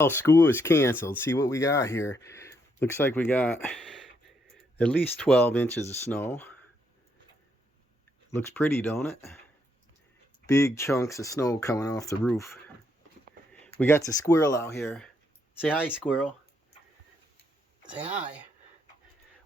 Well, school is canceled. See what we got here. Looks like we got at least 12 inches of snow. Looks pretty, don't it? Big chunks of snow coming off the roof. We got the squirrel out here. Say hi, squirrel. Say hi.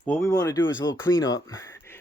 What we want to do is a little cleanup. And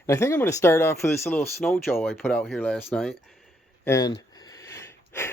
I think I'm going to start off with this little snow joe I put out here last night. And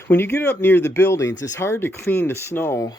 when you get up near the buildings, it's hard to clean the snow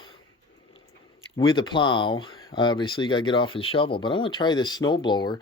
with a plow. Obviously, you got to get off and shovel. But I want to try this snow blower.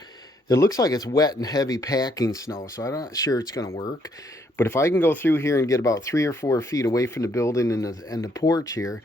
It looks like it's wet and heavy packing snow, so I'm not sure it's going to work. But if I can go through here and get about 3 or 4 feet away from the building and the porch here,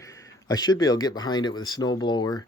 I should be able to get behind it with a snow blower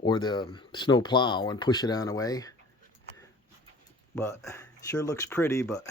or the snow plow and push it on away. But sure looks pretty, but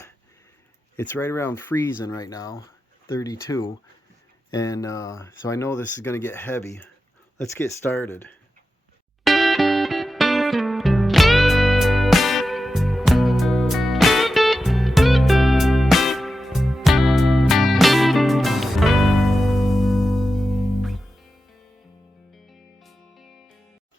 it's right around freezing right now, 32. And so I know this is going to get heavy. Let's get started.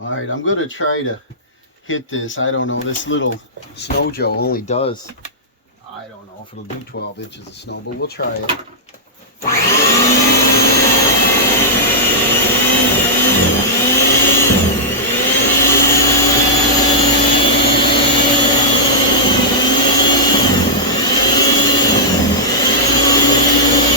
Alright, I'm going to try to hit this. I don't know, this little snow joe only does, I don't know if it'll do 12 inches of snow, but we'll try it.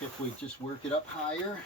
If we just work it up higher,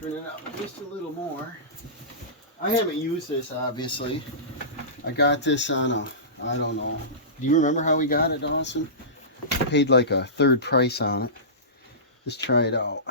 turn it up just a little more. I haven't used this, obviously. I got this on a, I don't know. Do you remember how we got it, Dawson? Paid like a third price on it. Let's try it out.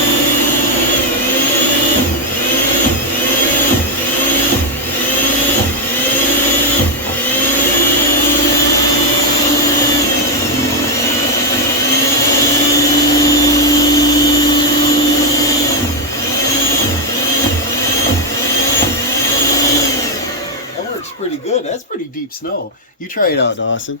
Pretty good. That's pretty deep snow. You try it out, Dawson.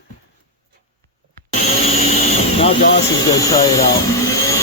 Now Dawson's going to try it out.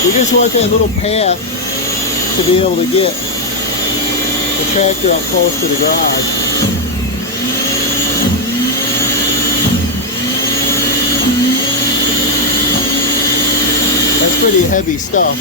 We just want that little path to be able to get the tractor up close to the garage. That's pretty heavy stuff.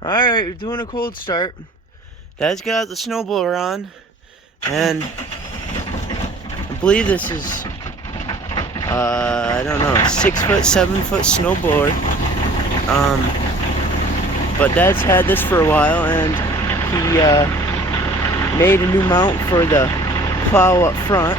Alright, we're doing a cold start. Dad's got the snowblower on, and I believe this is, I don't know, 6 foot, 7 foot snowblower. But Dad's had this for a while, and he made a new mount for the plow up front.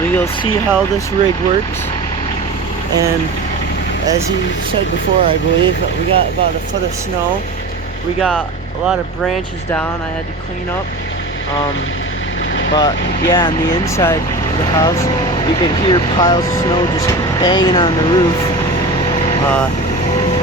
We'll see how this rig works. And as he said before, I believe, we got about a foot of snow. We got a lot of branches down I had to clean up. But yeah, on the inside of the house, you can hear piles of snow just banging on the roof.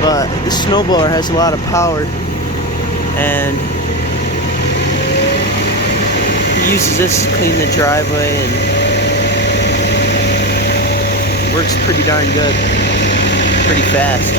But the snowblower has a lot of power, and he uses this to clean the driveway, and works pretty darn good, pretty fast.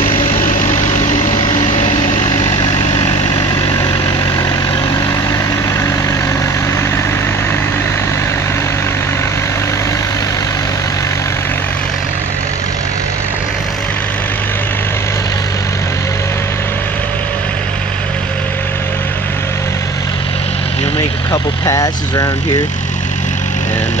You'll make a couple passes around here, and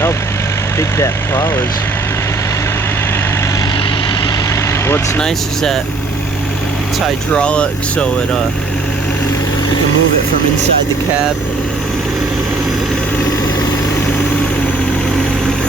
how big that plow is. What's nice is that it's hydraulic, so it you can move it from inside the cab.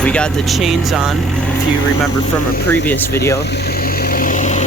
We got the chains on, if you remember from a previous video,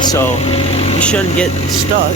so you shouldn't get stuck.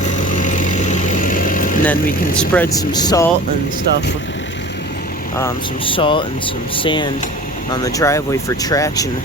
And then we can spread some salt and stuff, some salt and some sand on the driveway for traction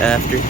after.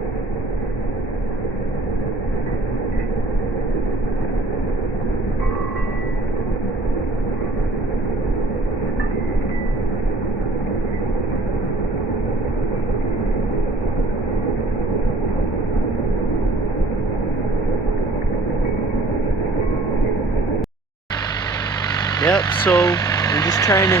Yep, so we're just trying to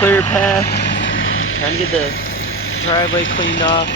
clear a path, trying to get the driveway cleaned off,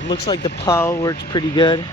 and looks like the plow works pretty good,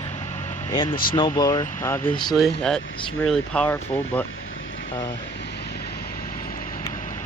and the snowblower, obviously, that's really powerful, but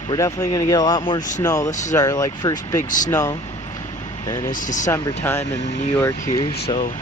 we're definitely going to get a lot more snow. This is our first big snow, and it's December time in New York here, so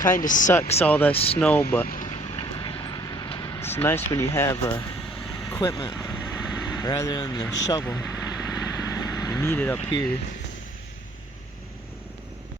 kind of sucks all that snow, but it's nice when you have equipment rather than the shovel. You need it up here.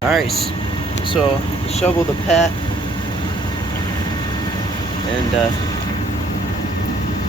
Alright, so shovel the path and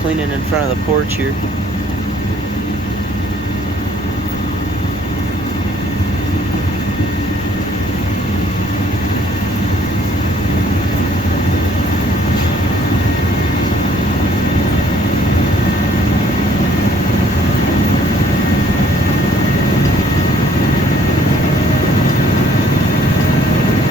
clean it in front of the porch here.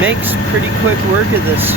Makes pretty quick work of this.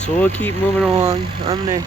So we'll keep moving along. I'm gonna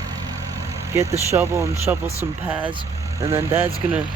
get the shovel and shovel some paths, and then Dad's gonna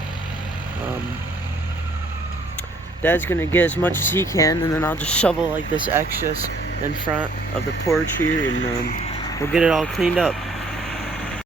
get as much as he can, and then I'll just shovel like this excess in front of the porch here, and we'll get it all cleaned up.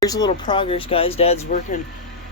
Here's a little progress, guys. Dad's working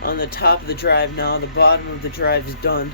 on the top of the drive now. The bottom of the drive is done,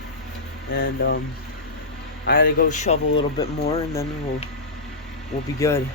and I had to go shovel a little bit more, and then we'll be good.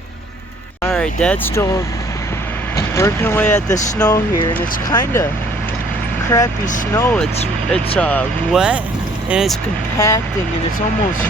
All right, Dad's still working away at the snow here, and it's kind of crappy snow. It's wet and it's compacting, and it's almost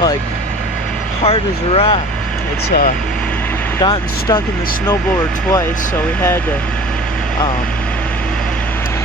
like hard as a rock. It's gotten stuck in the snowblower twice, so we had to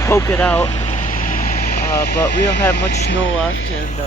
poke it out. But we don't have much snow left, and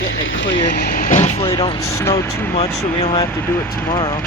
getting it clear. Hopefully it don't snow too much, so we don't have to do it tomorrow.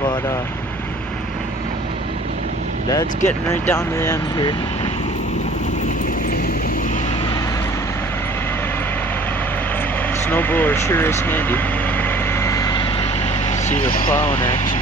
But Dad's getting right down to the end here. Snowblower sure is handy. See the plow in action.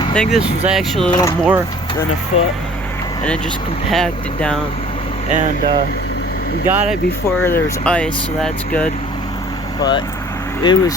I think this was actually a little more than a foot, and it just compacted down, and we got it before there was ice, so that's good, but it was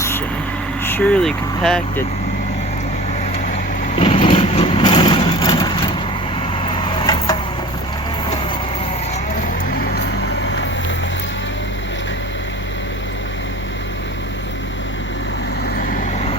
surely compacted.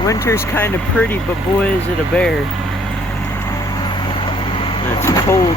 Winter's kind of pretty, but boy is it a bear. And it's cold.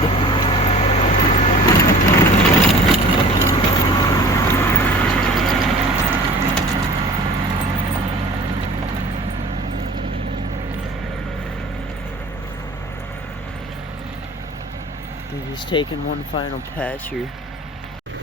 They're just taking one final pass here.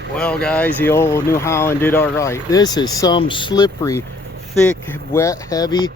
Well, guys, the old New Holland did all right. This is some slippery, thick, wet, heavy.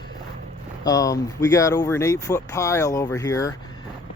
We got over an 8-foot pile over here,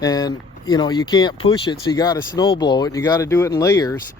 and you know, you can't push it, so you got to snow blow it. You got to do it in layers.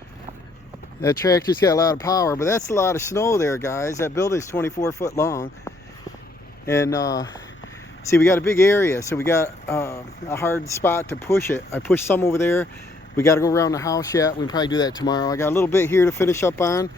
That tractor's got a lot of power, but that's a lot of snow there, guys. That building's 24 foot long, and see, we got a big area, so we got a hard spot to push it. I pushed some over there. We got to go around the house yet. We can probably do that tomorrow. I got a little bit here to finish up on,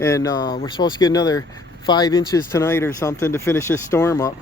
and we're supposed to get another 5 inches tonight or something to finish this storm up.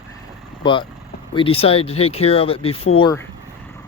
But we decided to take care of it before,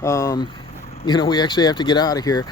you know, we actually have to get out of here.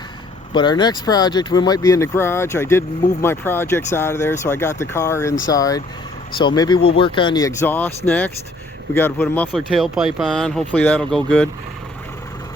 But our next project, we might be in the garage. I did move my projects out of there, so I got the car inside. So maybe we'll work on the exhaust next. We got to put a muffler tailpipe on. Hopefully that'll go good.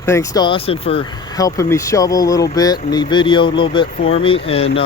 Thanks, Dawson, for helping me shovel a little bit, and he videoed a little bit for me. And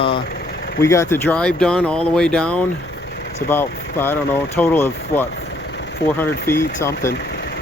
we got the drive done all the way down. It's about, I don't know, a total of what, 400 feet something,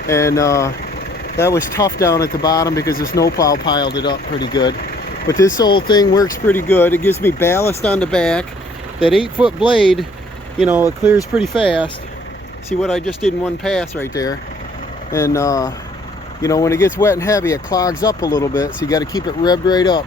and that was tough down at the bottom because the snowplow piled it up pretty good. But this whole thing works pretty good. It gives me ballast on the back. That 8-foot blade, you know, it clears pretty fast. See what I just did in one pass right there. And you know, when it gets wet and heavy, it clogs up a little bit, so you got to keep it revved right up.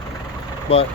But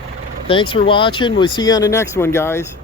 thanks for watching. We'll see you on the next one, guys.